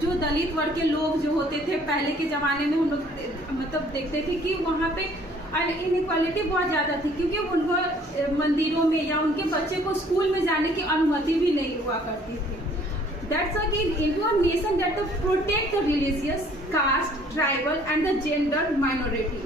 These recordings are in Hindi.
जो दलित वर्ग के लोग जो होते थे पहले के ज़माने में, हम लोग मतलब देखते थे कि वहाँ पे इनइक्वालिटी बहुत ज़्यादा थी, क्योंकि उनको मंदिरों में या उनके बच्चे को स्कूल में जाने की अनुमति भी नहीं हुआ करती थी। That's again into a nation that protect the religious, caste, tribal and the gender minority.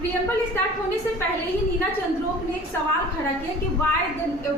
Preamble start होने से पहले ही नीना चंद्रोक ने एक सवाल खड़ा किया कि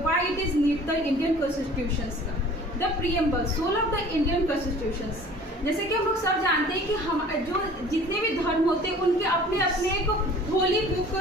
why it is need the Indian constitutions का the preamble soul of the Indian constitutions। जैसे कि हम लोग सब जानते हैं कि हम जो जितने भी धर्म होते हैं उनके अपने अपने एक होली बुक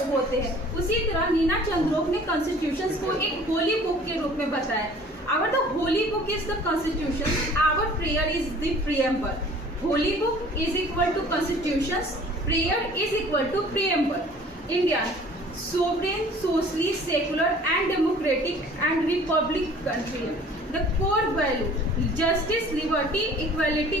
होते हैं, उसी तरह नीना चंद्रोक ने कॉन्स्टिट्यूशंस को एक होली बुक के रूप में बताया। Our the holy book is the constitution, our prayer is the preamble। Holy book is equal to constitutions, prayer is equal to preamble। India sovereign, socially secular and democratic and republic country। The core value justice, liberty, equality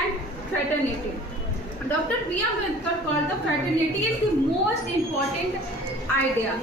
and fraternity। Dr. B. Ambedkar called the fraternity is the most important idea।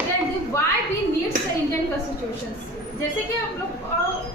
Then why we need the Indian constitutions। जैसे कि हम लोग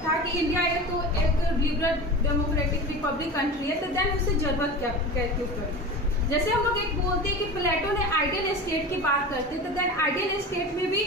था कि इंडिया एक तो एक लिबरल डेमोक्रेटिक रिपब्लिक कंट्री है, तो देन उसे जरूरत क्या क्यों पड़ी। जैसे हम लोग एक बोलते हैं कि प्लेटो ने आइडियल स्टेट की बात करते, तो देन आइडियल स्टेट में भी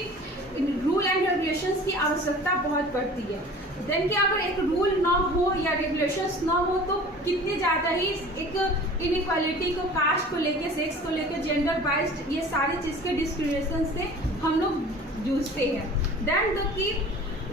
रूल एंड रेगुलेशंस की आवश्यकता बहुत पड़ती है। देन कि अगर एक रूल ना हो या रेगुलेशंस ना हो तो कितने ज़्यादा ही एक इनइक्वालिटी को, कास्ट को लेके, सेक्स को लेके, जेंडर वाइज ये सारी चीज़ के डिस्क्रिमिनेशन से हम लोग जूझते हैं। देन द की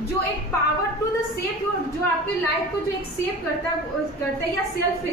जो एक पावर टू द सेफ, जो आपकी लाइफ को जो एक सेव करता है या सेल्फ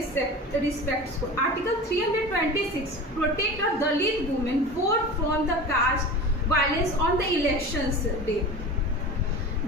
रिस्पेक्ट को। Article 326 protect a Dalit women vote from the caste violence on the elections day.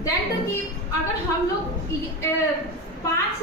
Then कि अगर हम लोग 5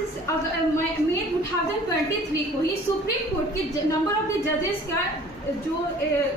मई 2023 को ही सुप्रीम कोर्ट के नंबर ऑफ द जजेस का जो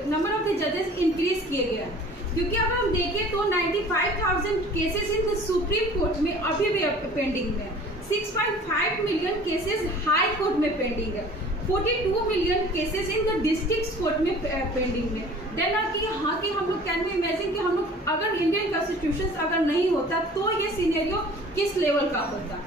नंबर ऑफ द जजेस इंक्रीज किए गया, क्योंकि अगर हम देखें तो 95,000 cases in the supreme court में अभी भी पेंडिंग है। 6.5 मिलियन केसेस हाई कोर्ट में पेंडिंग है। 42 million cases in the district court में पेंडिंग में। देन कि हाँ कि हम लोग कैन बी इमेजिन कि हम लोग अगर इंडियन कॉन्स्टिट्यूशन अगर नहीं होता तो ये सिनेरियो किस लेवल का होता।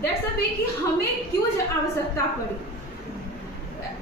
दैट्स अ वे कि हमें क्यों आवश्यकता पड़ी।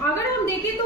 अगर हम देखें तो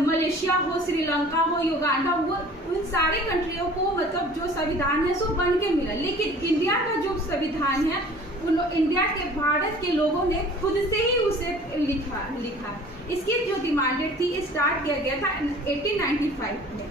मलेशिया हो, श्रीलंका हो, युगांडा हो, उन सारे कंट्रियों को मतलब जो संविधान है सो बन के मिला, लेकिन इंडिया का जो संविधान है इंडिया के भारत के लोगों ने खुद से ही उसे लिखा। इसकी जो डिमांडेड थी स्टार्ट किया गया था 1895 में।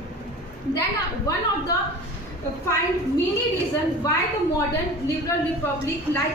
Then one of the find many reason why the modern liberal republic like